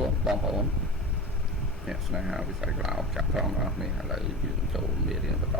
ួរបងប្អូនអ្នកស្នេហាវិស័យក្លោបចាប់ត្រង់អស់នេះឥឡូវយើងចូលមេរៀនបន្ត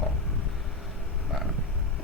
បាទ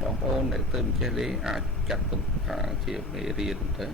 បងប្អូនដែលទើបចេះលេងអាចចាត់ទុកថាជាមេរៀនទៅ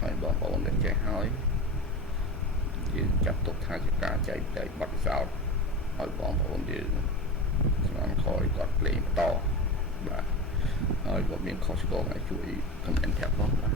ហើយបងប្អូនដែលចេះហើយយើងចាត់ទុកថាជាការចែកចាយបទពិសោធន៍ឲ្យបងប្អូនយើងស្មានខយគាត់លេងបន្តបាទហើយបើមានខុសឆ្គងឲ្យជួយ comment ប្រាប់ផងបាទ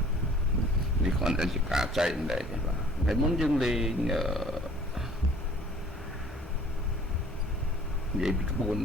នេះគ្រាន់តែជាការចែកម្លែកទេបាទហើយមុនយើងលេងនិយាយពីក្បួន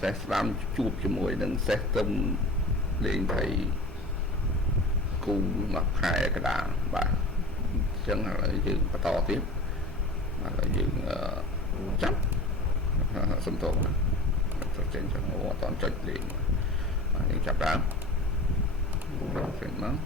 សេះស្ដាំជួបជាមួយនឹងសេះទឹមលេងថៃគូមកខែកដាលបាទអញ្ចឹងឥឡូវយើងបន្តទៀតឥឡូវយើងចាប់សំទោសទៅចេញចឹងអត់តន់ចុចលេងបាទយើងចាប់ដើមចេញមក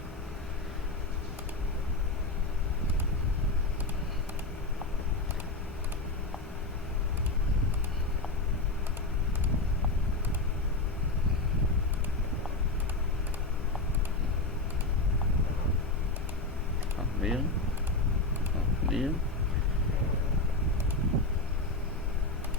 នាង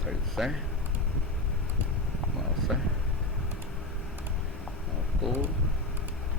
ទៅសេះមកសេះមកគោល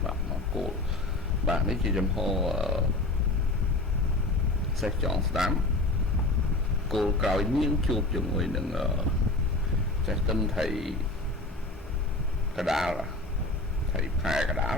បាទមកគោលបាទនេះជាចំហសេះចងស្ដាំគោលក្រោយនាងជួបជាមួយនឹងចេះទឹមថៃកដាលថៃផែកដាល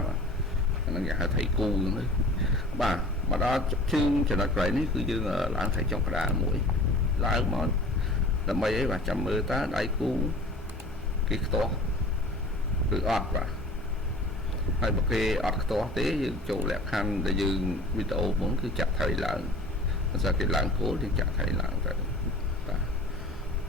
ហ្នឹងគេហៅថៃគូហ្នឹងបាទមកដល់ជើងចំណុចក្រោយនេះគឺយើងឡើងថៃចុងក្តារមួយឡើងមកដើម្បីអីបាទចាំមើលតើដៃគូគេខ្ទាស់ឬអត់បាទហើយបើគេអត់ខ្ទាស់ទេយើងចូលលក្ខខណ្ឌដែលយើងវីដេអូមុនគឺចាក់ថៃឡើងបើសិនគេឡើងគោលយើងចាក់ថៃឡើងទៅបាទ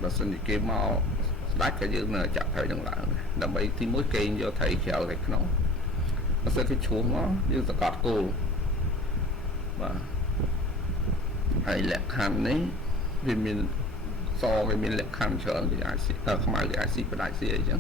បើសិនជាគេមកស្ដាច់ក៏យើងចាក់ថៃនឹងឡើងដើម្បីទីមួយគេយកថៃក្រៅទៅក្នុងបើសិនគេឈ្មោះមកយើងសកាត់គោលបាទហើយលក្ខខណ្ឌនេះវាមានវាមានលក្ខខណ្ឌច្រើនវាអាចខ្មៅវាអាចស៊ីបដាច់ស៊ីអីចឹង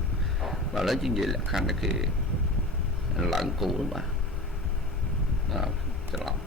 បាទឥឡូវយើងនិយាយលក្ខខណ្ឌដែលគេឡើងគោលបាទច្រឡំ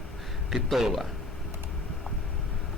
គេទល់បាទ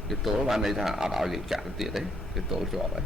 គេទល់បានន័យថាអត់ឲ្យយើងចាក់ទៅទៀតទេគេទល់ជាប់ហើយ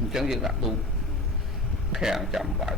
អញ្ចឹងយើងដាក់ទូខាំងចាំបាយ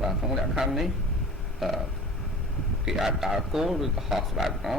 បាទក្នុងលក្ខខណ្ឌនេះគេអាចដើរគោលឬក៏ហោះស្បែកអោ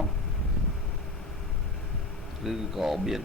ឬក៏មាន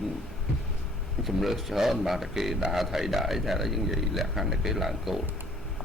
ជំរឿសច្រើនបាទតែគេដើរថៃដើរអីតែយើងនិយាយលក្ខខណ្ឌដែលគេឡើងគោល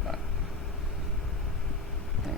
បាទ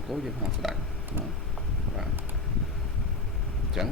គោលយើងហោះស្បែកបាទអញ្ចឹង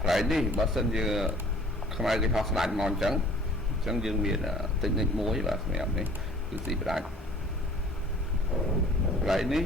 កន្លែងនេះបើសិនជាខ្មែរគេហោះស្បែកមកអញ្ចឹងយើងមានតិចនិចមួយបាទសម្រាប់នេះគឺស៊ីបដាច់កន្លែងនេះ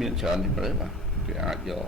មានច្រើនជម្រើសបាទគេអាចយក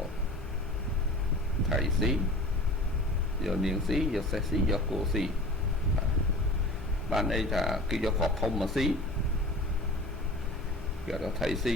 ថៃស៊ីយកនាងស៊ីយកសេះស៊ីយកគោស៊ីបានន័យថាគេយកគ្រាប់ធំមកស៊ីគេយកថៃស៊ី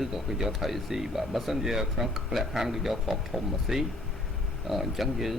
ឬក៏គេយកថៃស៊ីបាទបើសិនជាក្នុងលក្ខខណ្ឌគេយកគ្រាប់ធំមកស៊ីអញ្ចឹងយើង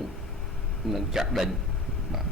នឹងចាក់ដេញបាទ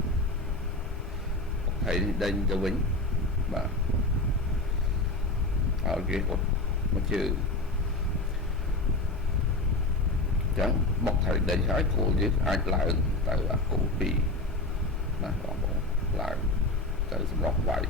ថៃដេញទៅវិញបាទឲ្យគេអត់មកជើងចឹងបុកថៃដេញហើយគោលយើងអាចឡើងទៅអាគោល2ណាបងប្អូនឡើងទៅសម្រាប់វាយ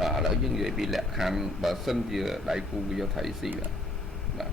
បាទឥឡូវយើងនិយាយពីលក្ខខណ្ឌបើសិនជាដៃគូយកថៃស៊ីបាទ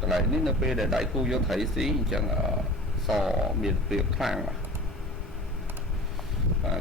កន្លែងនេះនៅពេលដែលដៃគូយកថៃស៊ីអញ្ចឹងសមានព្រៀបខ្លាំងបាទ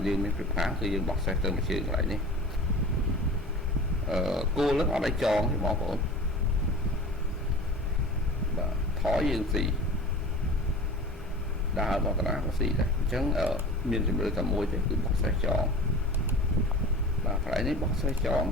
យើងមានព្រៀបខ្លាំងគឺយើងបោះសេះទៅមួយជើងកន្លែងនេះគោលនឹងអត់ឲ្យចងទេបងប្អូនបាទថយយើងស៊ីដើរមកកណ្ដាលក៏ស៊ីដែរអញ្ចឹងមានជំរឿតែមួយទេគឺបោះសេះចងបាទកន្លែងនេះបោះសេះចង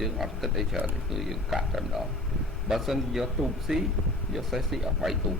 យើងអត់គិតអីច្រើនទេគឺយើងកាត់តែម្ដងបើសិនយកទូកស៊ីយកសេះស៊ីអត់បាយទូក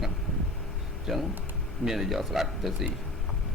អញ្ចឹងមានតែយកស្លាច់ទៅស៊ី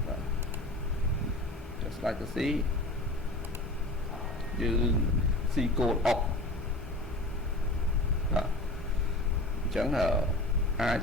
បាទយកស្លាច់ទៅស៊ីយើងស៊ីគោលអុកបាទអញ្ចឹងអាច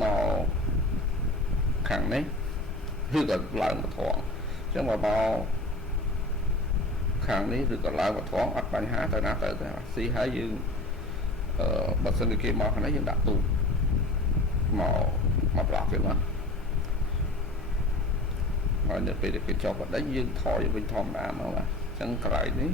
មកខាងនេះ ឬក៏ឡើងមកថងអញ្ចឹងមកខាងនេះឬក៏ឡើងមកថងអត់បញ្ហាទៅណាទៅស៊ីហើយយើងបើសិនជាគេមកខាងនេះយើងដាក់ទូមកប្លុកទៀតមកហើយនៅពេលដែលគេចុះបដិញយើងថយវិញធម្មតាមកបាទអញ្ចឹងកន្លែងនេះ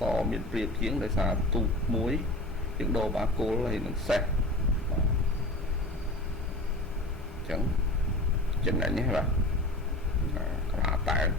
សមានព្រៀបជាងដោយសារទូមួយយើងដូរបាគោលហើយនឹងសេះអញ្ចឹងចំណេញនេះបាទកន្លះតែអញ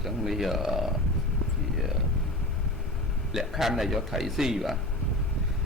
្ចឹងនេះជាលក្ខខណ្ឌនៃយកថៃស៊ីបាទ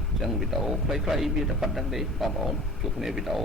អញ្ចឹងវីដេអូខ្លីៗវាតែប៉ុណ្្នឹងទេបងប្អូនជួបគ្នាវីដេអូ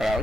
ក្រោយ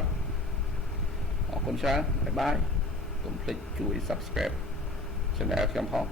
អរគុណច្រើនបាយបាយកុំភ្លេចជួយ Subscribe Channel ខ្ញុំផង